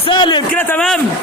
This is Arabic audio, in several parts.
سالم كده تمام.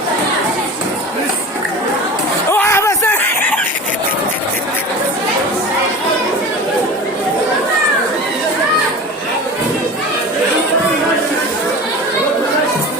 اوعى بس.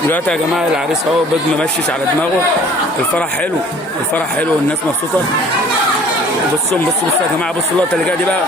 دلوقتي يا جماعه العريس اهو بيض ممشش على دماغه. الفرح حلو، الفرح حلو والناس مبسوطه. بصوا بصوا بصوا يا جماعه، بصوا اللقطه اللي جايه دي بقى.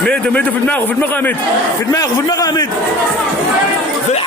ميدو ميدو في دماغه، في دماغه يا ميدو، في دماغه، في دماغه يا ميدو،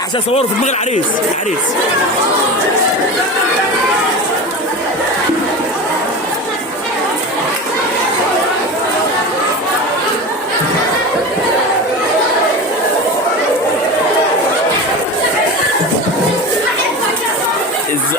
عشان صوروا في دماغ العريس. العريس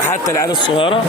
حتى العيال الصغيره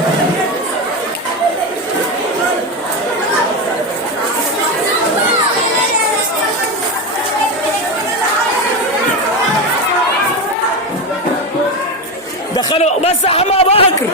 دخلوا. بس يا عم ابو بكر